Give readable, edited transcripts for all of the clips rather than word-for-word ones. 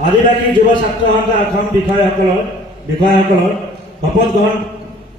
আদিবাসী যুৱ ছাত্ৰ সন্থা অসম বিষয়াসকলৰ শপত গ্ৰহণ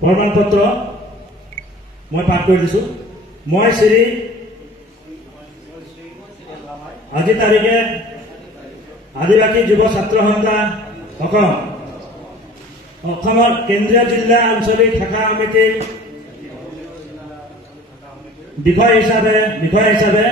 প্ৰমাণ পত্ৰ মই পাঠ কৰি দিছোঁ। মই শ্ৰী আজি তাৰিখে আদিবাসী যুৱ ছাত্ৰ সন্থা অসমৰ কেন্দ্ৰীয় জিলা আঞ্চলিক শাখা সমিতিৰ বিষয় হিচাপে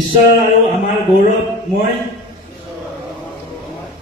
ঈশ্বৰ আৰু আমাৰ গৌৰৱ মই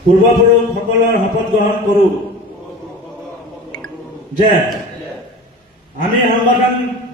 পূৰ্বপুৰুষসকলৰ শপত গ্ৰহণ কৰোঁ যে আমি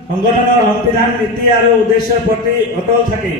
সংগঠনৰ সংবিধান নীতি আৰু উদ্দেশ্যৰ প্ৰতি অটল থাকি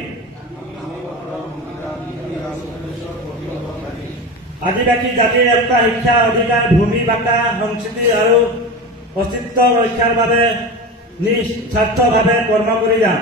আদিবাসী জাতিৰ একটা শিক্ষা অধিকাৰ ভূমি ভাষা সংস্কৃতি আৰু অস্তিত্ব ৰক্ষাৰ বাবে নিস্বাৰ্থভাৱে কৰ্ম কৰি যাম।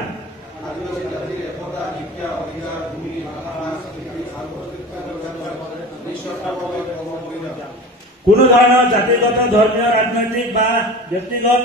কোনো ধৰণৰ জাতিগত ধৰ্মীয় ৰাজনৈতিক বা ব্যক্তিগত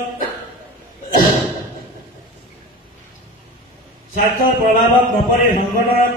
স্বাৰ্থৰ প্ৰভাৱত নপৰি সংগঠনক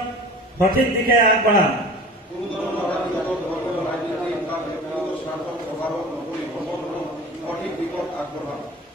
সঠিক দিশে আগবঢ়াম।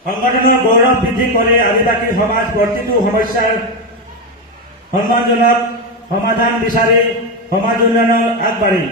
সংগঠনৰ গৌৰৱ বৃদ্ধি কৰি আদিবাসী সমাজ প্ৰতিটো সমস্যাৰ সন্মানজনক সমাধান বিচাৰি সমাজ উন্নয়নৰ আগবাঢ়ি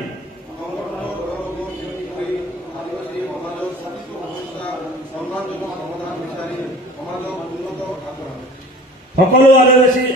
সকলো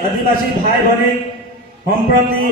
আদিবাসী ভাই ভনীক সম্প্ৰতি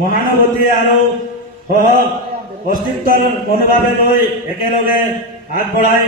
মহানুভূতি আৰু সহ অস্তিত্বৰ মনোভাৱে লৈ একেলগে আগবঢ়াই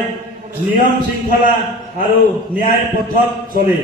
নিয়ম শৃংখলা আৰু ন্যায় পথত চলে।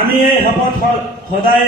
আমি এই শপত সদায়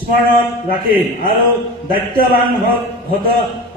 স্মৰণত ৰাখিম আৰু দায়িত্ববান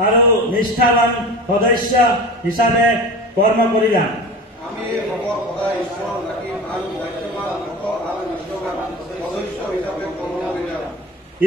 আৰু নিষ্ঠাবান সদস্য হিচাপে কৰ্ম কৰি যাম।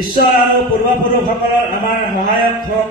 ঈশ্বৰ আৰু পূৰ্বপুৰুষসকলৰ আমাৰ সহায়ক হওক।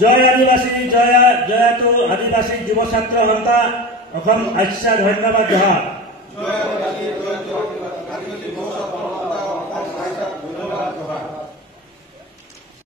জয় আদিবাসী, জয়টো আদিবাসী যুৱ ছাত্ৰ সন্থা অসম। আচ্ছা, ধন্যবাদ। জোহাৰ।